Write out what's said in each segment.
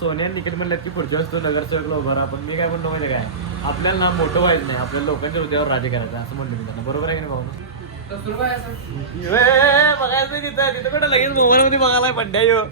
सोन्या निकट म्हणलं की पुढच्या वेळेस तो नगरसेवकला उभा राहा. पण मी काय म्हणतो माहिती काय, आपल्याला ना मोठं व्हायचं नाही, आपल्या लोकांच्या हृदयावर राज्य करायचं असं म्हणलं मी त्यांना. बरोबर आहे की नाही भाऊ? बघायचं नाही तिथं तिथं कुठं लगेच मोबाईल मध्ये बघायला बंड्या येऊ.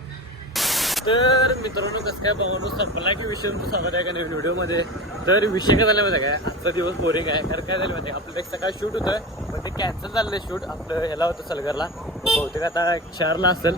तर मित्रांनो कसं काय भावानो संपला की विषय तू सांगत आहे का नाही व्हिडिओमध्ये. तर विषय काय झाला माहिती काय, आजचा दिवस बोरिंग आहे. कारण काय झालं माहिती आपलं एक सकाळी शूट होतं पण ते कॅन्सल झालेलं शूट. आपलं ह्याला होतं सलगरला, बहुतेक आता 4ला असेल.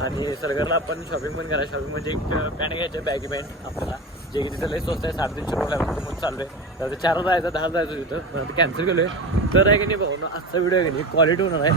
आणि सलगरला आपण शॉपिंग पण करा. शॉपिंग म्हणजे एक पॅन्ट घ्यायचं बॅगी पॅन्ट आपल्याला, जे की तिथं लई स्वस्त आहे, 350 रुपये म्हणून चालू आहे. तर 4ला जायचं 10ला जायचं तिथं पण आता कॅन्सल केलं आहे. तर आहे की नाही भाऊ आजचा व्हिडिओ आहे की नाही क्वालिटी होणार आहे.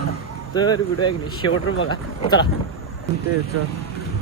तर व्हिडिओ आहे की नाही शेवटून बघा. चला तेच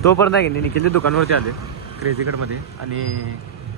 तोपर्यंत आहे की नाही निखिलच्या दुकानावरती आले क्रेझीकडमध्ये आणि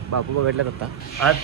बापू बघितल्यात आता. आज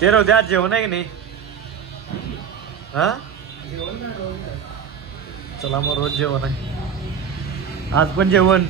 ते राहू दे, आज जेवण आहे की नाही? हा चला मग रोज जेवण आहे, आज पण जेवण.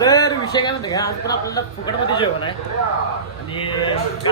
तर विषय काय म्हणते का, आज पण आपल्याला फुकटमध्ये जेवण आहे. आणि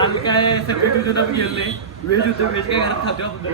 आम्ही काय सगळे दिवसात आपण गेलो नाही, व्हेज होतं. व्हेज काय घरात खातो आपण,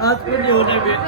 आज पण जेवण आहे व्हेज.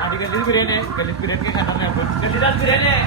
आणि गल्लीत बिर्याणी आहे. गल्लीत बिर्याणी काही खाणार नाही आपण, गल्लीत आज बिर्याणी आहे.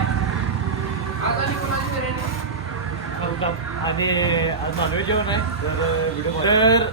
आणि आज नॉनव्हेज जेवण आहे. तर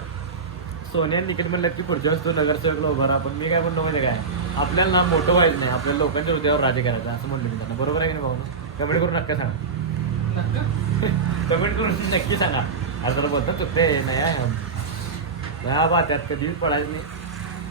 सोन्या निकट म्हणलं की पुढच्या वेळेस तो नगरसेवकला उभा राहा. पण मी काय म्हणतो माहिती काय, आपल्याला ना मोठं व्हायचं नाही, आपल्या लोकांच्या हृदयावर राज्य करायचं असं म्हणलं मी त्यांना. बरोबर आहे की नाही भाऊ? कमेंट करून नक्की सांगा. कमेंट करून नक्की सांगा. आज जरा बोलतात तर ते नाही आहे बा, त्यात कधी पडायचं नाही.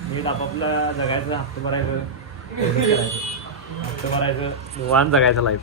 नीट आपापलं जगायचं, हप्ते भरायचं, हप्ते भरायचं, निवांत जगायचं लाईफ.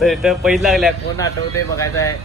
तर इथं पैसे लागल्या, कोण आठवते बघायचं आहे.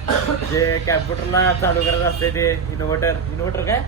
जे कॅम्प्युटरला चालू करायचं असते ते इन्व्हर्टर काय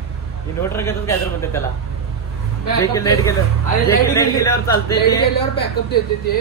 इन्व्हर्टर घेतात काय तर म्हणतात त्याला. जे की लाईट गेल्यावर चालते, बॅकअप देते ते.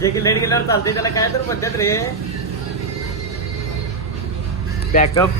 जे की लाईट गेल्यावर चालते त्याला काय तर म्हणतात रे, बॅकअप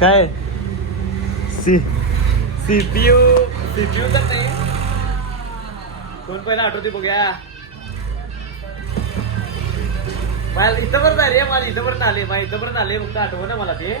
काय सीपीयू तर नाही. कोण पहिला आठवते बघूया. मला इथंपर्यंत आले, मला इथंपर्यंत आले फक्त आठवण ना मला ते.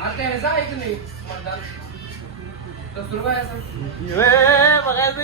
बघायचं नाही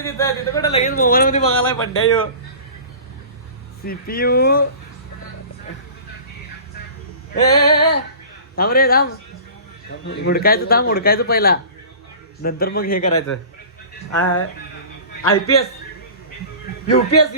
तिथं कुठं लगेच मोबाईल मध्ये बघायला बंड्या येऊ. सीपीयू थांब रे थांब, उडकायचं पहिला, नंतर मग हे करायचं. IPS युपीएस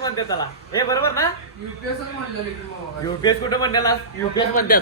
म्हणते त्याला. हे बरोबर ना? युपीएस कुठं म्हणण्याला युपीएस म्हणतात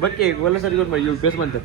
बघ की बोला सर करून युपीएस म्हणतात.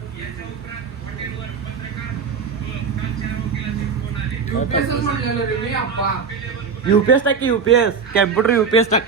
युपीएस टाक की युपीएस, कॅम्प्युटर युपीएस टाक.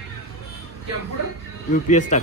युपीएस टाक.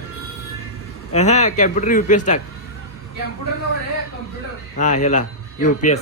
हा कॅम्प्युटर युपीएस टाक. हा ह्याला युपीएस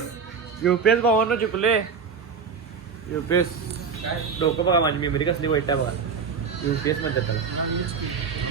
भावांना चुकले. युपीएस डोकं बघा, माझी मेमरी कसली वाईट आहे बघा. युपीएस म्हणतात त्याला.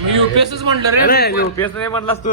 मी युपीएसच म्हणलं रे. युपीएस नाही म्हणलास तू.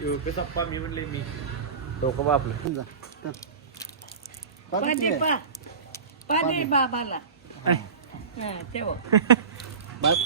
युपीएस अप्पा मी म्हणले, मी डोकं बा आपलं. बाबाला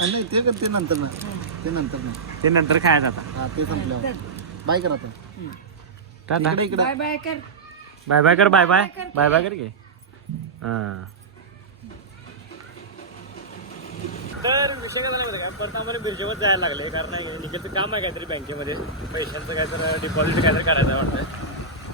नाही ते नंतर ना, ते नंतर खायचं आता. ते संपल्यावर बाय करा आता. टाटा बाय बाय कर. बाय कर बाय कर घे. तर विषय काय झाला काय, परत आम्हाला बिर्जेवर जायला लागले. कारण निघायचं काम आहे काहीतरी बँकेमध्ये, पैशांचं काहीतरी डिपॉझिट काहीतरी करायचं वाटतं.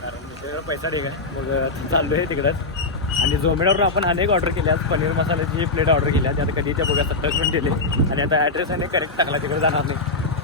कारण निघायला पैसा ठीक आहे, मग चाललो आहे तिकडंच. आणि झोमॅटोवर आपण अनेक ऑर्डर केल्या, पनीर मसाल्याची प्लेट ऑर्डर केल्या. आता कधी त्या बघा 70 पण दिले. आणि आता ॲड्रेस आहे करेक्ट टाकला, तिकडे जाणार नाही.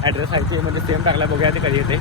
ॲड्रेस आहे ते म्हणजे सेम टाकला, बघूया ते कधी येते.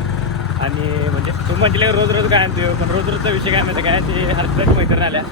आणि म्हणजे तू म्हटले रोज काय आणतो, पण रोजचा विषय काय माहिती काय, ते हर्षदाची मैत्रीण आल्या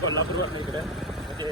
कोल्हापूरवर इकडं. म्हणजे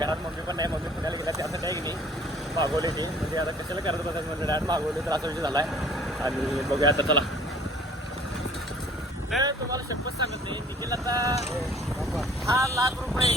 घरात मम्मी पण नाही, मम्मी पुण्याला गेल्या, त्याचं काही नाही मागवले ते. म्हणजे आता कशाला करत बसायचं म्हणजे डायरेक्ट मागवले, तर असा विषय झाला आहे. आणि बघूया आता चला. तर तुम्हाला शपथ सांगत नाही, निखिल आता 6 लाख रुपये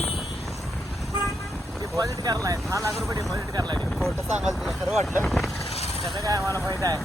डिपॉझिट करला आहे. 6 लाख रुपये डिपॉझिट करला आहे. खोटं सांगाल तुला खरं वाटलं. त्याचं काय आम्हाला माहीत आहे.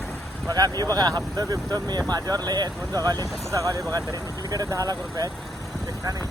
बघा मी बघा हप्ता बिप्त मी माझ्यावर लय आहेत म्हणून जगाले कसं जगाले बघा. तरी निखिलकडे 10 लाख रुपये आहेत. त्याच्या नाही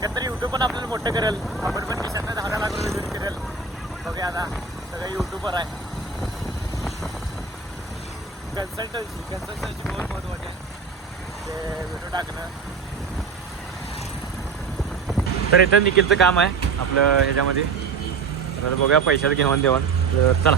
त्यानंतर यूट्यूब पण आपल्याला मोठं करेल. आपण पण दिवसांना 10 लाख रुपये जरी करेल. बघूया आता सगळं यूट्यूबर आहे. कन्सल्टन्सी बहुत महत्त्वाचे ते व्हिडिओ टाकणं तर इथं निखिलचं काम आहे आपलं ह्याच्यामध्ये. तर बघूया पैशाचं घेऊन देवान. तर चला.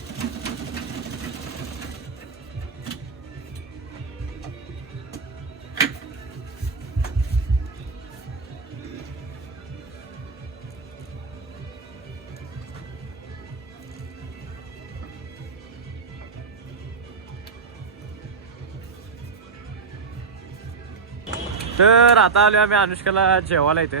तर आता आलो आम्ही अनुष्काला जेवायला इथे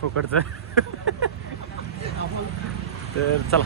फुकटचं. तर चला.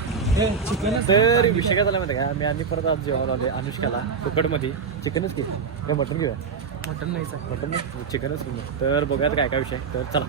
तर विषय काय झाला माहिती का, आम्ही परत आज जेवायला आलोय अनुष्काला फुकटमध्ये. चिकनच की हे मटन घेऊया. मटन नाही सर. मटन नाही चिकनच घेऊया. तर बघूयात काय काय विषय. तर चला.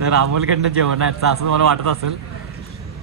तर अमोलकडनं जेवण आहे असं मला वाटत असेल.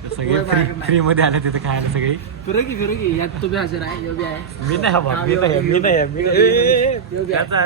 तर सगळे फ्री मध्ये आले तिथे खायला सगळी. फिरू की यात तुम्ही हजर आहे यो बी आहे. मी नाही बाबा, मी नाही.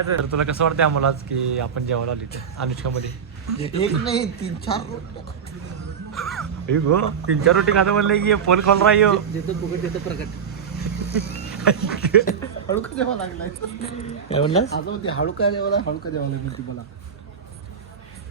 तर तुला कसं वाटतंय आम्हाला आज की आपण जेवायला आलो इथे अनुष्कामध्ये? एक नाही 3-4 3-4 रोटी खाता म्हणले की पोल खोल राही हो. देतो फुकट देतो प्रकट. हळूका जेवा लागलाय. काय म्हणलास? आज होती हळूका जेवायला म्हणते मला.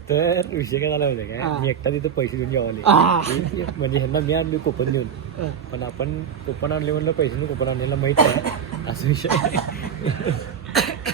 तर विषय काय झाला माहिती काय, मी एकटा तिथे पैसे देऊन जेवाले. म्हणजे ह्यांना मी आणले कोपन देऊन, पण आपण कोपन आणले म्हणलं पैसे देऊन कोपन आणलेला माहित आहे असं विषय.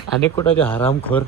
अनेक कुठं हरामखोर.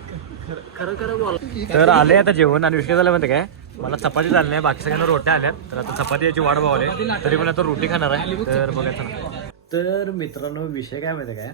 खरं बोला. तर आले आता जेवण. आणि विषय झाला माहिती काय, मला चपाती झाली नाही, बाकी सगळ्यांना रोट्या आल्यात. तर आता चपाती याची वाट बघावले, तरी पण आता रोटी खाणार आहे. तर बघायचं ना. तर मित्रांनो विषय काय माहिती काय,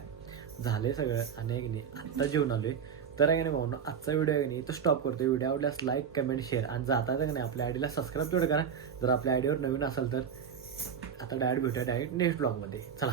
झाले सगळं आणि एक नाही आत्ता जेवण आलोय. तर आहे की नाही भाऊ, आजचा व्हिडिओ आहे की नाही तो स्टॉप करतो. व्हिडिओ आवडल्यास लाईक कमेंट शेअर आणि जाता का नाही आपल्या आयडीला सबस्क्राईब तेवढं करा. जर आपल्या आयडीवर नवीन असेल तर. आता डायरेक्ट भेटूया डायरेक्ट नेक्स्ट ब्लॉगमध्ये. चला.